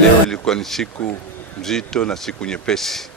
Leo ilikuwa ni siku mzito na siku nyepesi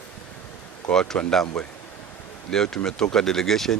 kwa watu wa Ndambwe. Leo tumetoka delegation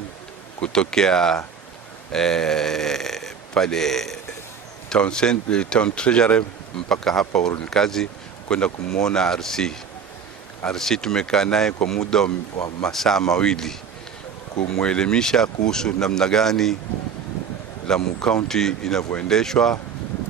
kutokea pale town treasurer mpaka hapa Uronikazi kwenda kumuona RC. Tumekaa naye kwa muda wa masaa mawili kumuelimisha kuhusu namna gani Lamu County inavyoendeshwa,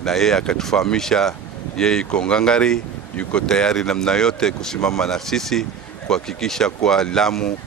na yeye akatufahamisha yeye iko ngangari, yuko tayari namna yote kusimama na sisi kuhakikisha kwa Lamu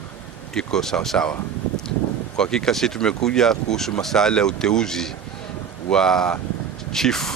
iko sawa sawa. Kwa hakika sisi tumekuja kuhusu masuala ya uteuzi wa chief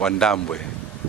wa Ndambwe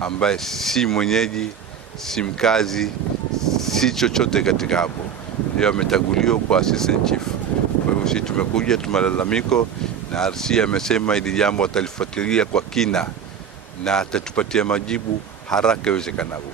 ambaye si mwenyeji, si mkazi, si chochote katika hapo. Yeye ametaguliwa kwa assistant chief. Kwa hivyo sisi tumekuja tumalalamiko, na RC amesema ili jambo atalifuatilia kwa kina na atatupatia majibu haraka iwezekanavyo.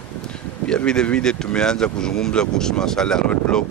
Pia vile vile tumeanza kuzungumza kuhusu masuala ya roadblock,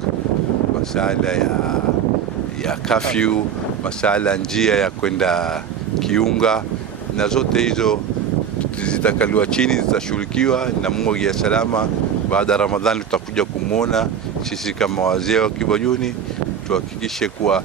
masuala ya curfew, masuala njia ya kwenda Kiunga, na zote hizo zitakaliwa chini, zitashughulikiwa na Mungu ya salama. Baada ya Ramadhani tutakuja kumuona sisi kama wazee wa Kibajuni, tuhakikishe kuwa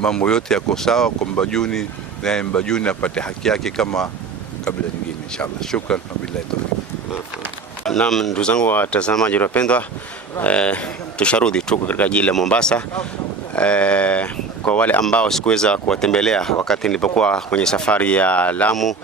mambo yote yako sawa kwa Mbajuni, naye Mbajuni apate haki yake kama kabla nyingine inshallah. Shukran na billahi tawfik. Naam, ndugu zangu watazamaji wapendwa, tusharudi tuko katika jiji la Mombasa. Kwa wale ambao sikuweza kuwatembelea wakati nilipokuwa kwenye safari ya Lamu,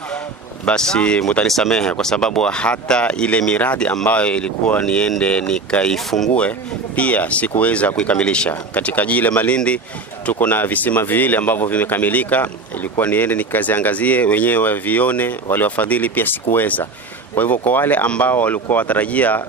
basi mtanisamehe kwa sababu hata ile miradi ambayo ilikuwa niende nikaifungue pia sikuweza kuikamilisha. Katika jiji la Malindi tuko na visima viwili ambavyo vimekamilika, ilikuwa niende nikaziangazie wenyewe vione, wale wafadhili pia sikuweza. Kwa hivyo kwa wale ambao walikuwa watarajia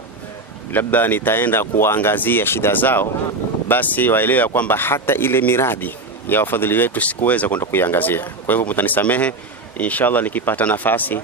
labda nitaenda kuangazia shida zao, basi waelewe kwamba hata ile miradi ya wafadhili wetu sikuweza kwenda kuiangazia. Kwa hivyo mtanisamehe, inshallah nikipata nafasi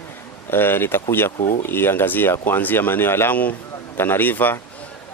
nitakuja kuiangazia kuanzia maeneo ya Lamu, Tana River,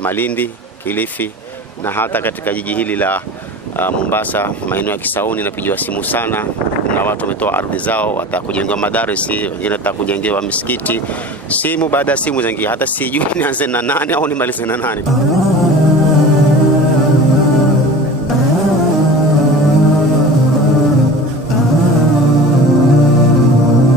Malindi, Kilifi na hata katika jiji hili la Mombasa, maeneo ya Kisauni napigiwa simu sana, na watu wametoa ardhi zao watakujengewa madarisi, wengine watakujengewa misikiti, simu baada ya simu zingia, hata sijui nianze na nani au nimalize na nani.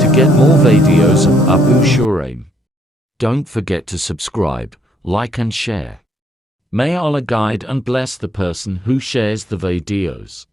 To get more videos of Abu Shuraim, don't forget to subscribe, like and share. May Allah guide and bless the person who shares the videos.